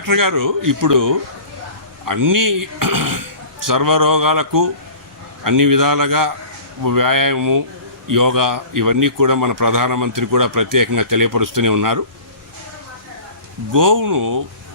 Doctor గారు ఇప్పుడు అన్ని సర్వరోగాలకు అన్ని విధాలుగా వ్యాయామము, యోగా ఇవన్నీ కూడా మన ప్రధానమంత్రి కూడా ప్రత్యేకంగా తెలియపరుస్తూనే ఉన్నారు. గోవును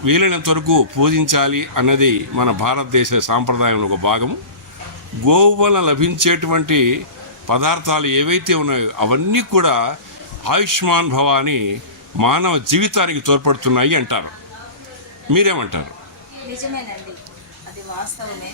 వీలైనంత వరకు పూజించాలి అన్నది మన భారతదేశ సాంప్రదాయంలో ఒక భాగము. గోవు వల్ల లభించేటువంటి పదార్థాలు ఏవైతే ఉన్నాయో అవన్నీ కూడా ఆయుష్మాన్ భవ అని మానవ జీవితానికి తోడ్పడుతున్నాయి అంటారు. మీరేమంటారు? నిజమేనండి, అది వాస్తవమే.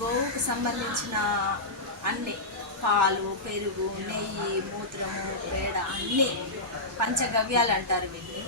గోవుకు సంబంధించిన అన్ని పాలు, పెరుగు, నెయ్యి, మూత్రము, పేడ అన్నీ పంచగవ్యాలు అంటారు వీటిని.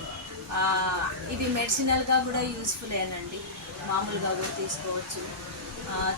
ఇవి మెడిసినల్గా కూడా యూస్ఫుల్లేనండి, మామూలుగా కూడా తీసుకోవచ్చు.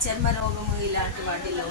చర్మ రోగము ఇలాంటి వాటిలో,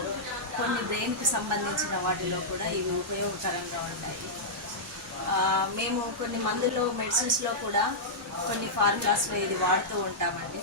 కొన్ని బ్రెయిన్కి సంబంధించిన వాటిలో కూడా ఇవి ఉపయోగకరంగా ఉంటాయి. మేము కొన్ని మందుల్లో, మెడిసిన్స్లో కూడా కొన్ని ఫార్ములాస్లో ఇది వాడుతూ ఉంటామండి.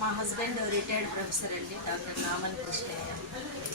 మా హస్బెండ్ రిటైర్డ్ ప్రొఫెసర్ అండి, డాక్టర్ నామన్ కృష్ణయ్య.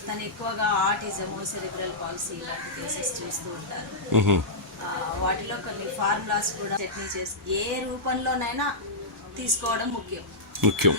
తను ఎక్కువగా ఆటిజము, సెరిబ్రల్ పాలసీ ఇలాంటి కేసెస్ చూస్తూ ఉంటారు. వాటిలో కొన్ని ఫార్ములాస్ కూడా చట్నీ చేసి ఏ రూపంలోనైనా తీసుకోవడం ముఖ్యం.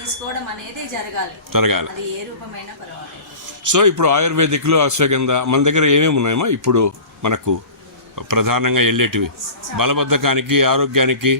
తీసుకోవడం అనేది జరగాలి, అది ఏ రూపమైనా పర్వాలేదు. సో ఇప్పుడు ఆయుర్వేదిక్లో అశ్వగంధ మన దగ్గర ఏమేమి ఉన్నాయమ్మా ఇప్పుడు మనకు ప్రధానంగా వెళ్ళేటివి? బలబద్ధకానికి, ఆరోగ్యానికి.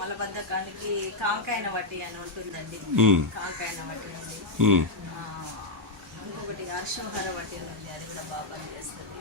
మలబద్ధకానికి కాంకాయన వట్టి అని ఉంటుందండి, కాంకాయన వట్టి ఉంది. ఇంకొకటి అర్షోహర వట్టి ఉంది, అది కూడా బాగా పనిచేస్తుంది.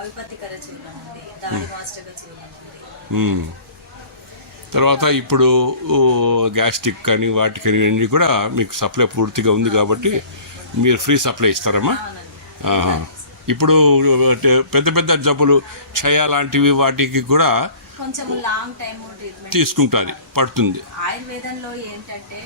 అవిపత్తికర చూర్ణం ఉంది, దాడి మాస్టర్గా చూర్ణం ఉంది. తర్వాత ఇప్పుడు గ్యాస్ట్రిక్ కానీ వాటికని అన్నీ కూడా మీకు సప్లై పూర్తిగా ఉంది కాబట్టి మీరు ఫ్రీ సప్లై ఇస్తారమ్మా? ఇప్పుడు పెద్ద పెద్ద జబ్బులు, క్షయ లాంటివి వాటికి కూడా కొంచెం లాంగ్ టైం తీసుకుంటుంది, పడుతుంది. ఆయుర్వేదంలో ఏంటంటే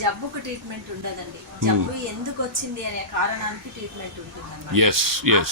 జబ్బుకు ట్రీట్మెంట్ ఉండదండి, జబ్బు ఎందుకు వచ్చింది అనే కారణానికి ట్రీట్మెంట్ ఉంటుంది.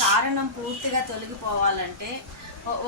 కారణం పూర్తిగా తొలగిపోవాలంటే,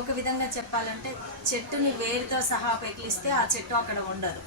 ఒక విధంగా చెప్పాలంటే చెట్టుని వేరుతో సహా పెకిలిస్తే ఆ చెట్టు అక్కడ ఉండదు.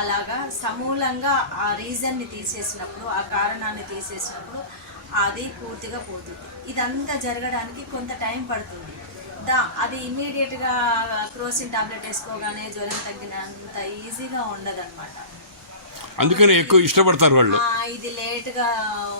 అలాగా సమూలంగా ఆ రీజన్ని తీసేసినప్పుడు, ఆ కారణాన్ని తీసేసినప్పుడు అది పూర్తిగా పోతుంది. ఇదంతా జరగడానికి కొంత టైం పడుతుంది. అది ఇమ్మీడియట్గా క్రోసిన్ టాబ్లెట్ వేసుకోగానే జ్వరం తగ్గినంత ఈజీగా ఉండదు అనమాట. అందుకని ఎక్కువ ఇష్టపడతారు వాళ్ళు. ఇది లేట్గా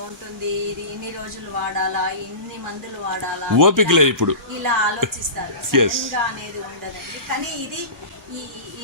ఉంటుంది, ఇది ఇన్ని రోజులు వాడాలా, ఇన్ని మందులు వాడాలా, ఓపిక లేదు ఇప్పుడు, ఇలా ఆలోచిస్తారు. సడన్గా అనేది ఉండదండి. కానీ ఇది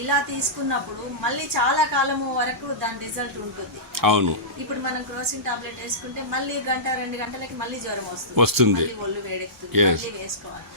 ఇలా తీసుకున్నప్పుడు మళ్ళీ చాలా కాలము వరకు దాని రిజల్ట్ ఉంటుంది. అవును, ఇప్పుడు మనం క్రోసిన్ టాబ్లెట్ వేసుకుంటే మళ్ళీ 1-2 గంటలకి మళ్ళీ జ్వరం వస్తుంది, ఒళ్ళు వేడెక్కుతుంది, మళ్ళీ వేసుకోవాలి.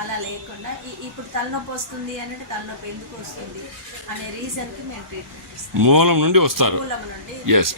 అలా లేకుండా ఇప్పుడు తలనొప్పి వస్తుంది అంటే తలనొప్పి ఎందుకు వస్తుంది అనే రీజన్కి మేము ట్రీట్మెంట్ మూలం నుండి వస్తారు.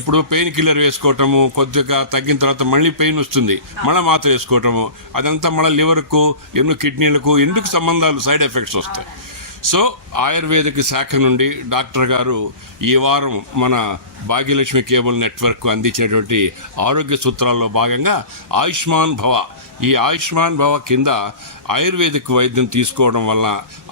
ఇప్పుడు పెయిన్ కిల్లర్ వేసుకోవటము, కొద్దిగా తగ్గిన తర్వాత మళ్ళీ పెయిన్ వస్తుంది, మళ్ళీ మాత్ర వేసుకోవటము, అదంతా మళ్ళీ లివర్కు, ఎన్నో కిడ్నీలకు ఎందుకు సంబంధాలు, సైడ్ ఎఫెక్ట్స్ వస్తాయి. సో ఆయుర్వేదిక్ శాఖ నుండి డాక్టర్ గారు ఈ వారం మన భాగ్యలక్ష్మి కేబుల్ నెట్వర్క్ అందించేటువంటి ఆరోగ్య సూత్రాల్లో భాగంగా ఆయుష్మాన్ భవ, ఈ ఆయుష్మాన్ భవ కింద ఆయుర్వేదిక్ వైద్యం తీసుకోవడం వల్ల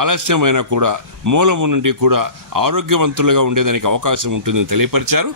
ఆలస్యమైన కూడా మూలము నుండి కూడా ఆరోగ్యవంతులుగా ఉండేదానికి అవకాశం ఉంటుందని తెలియపరిచారు.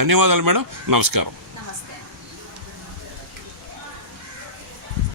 ధన్యవాదాలు మేడం, నమస్కారం.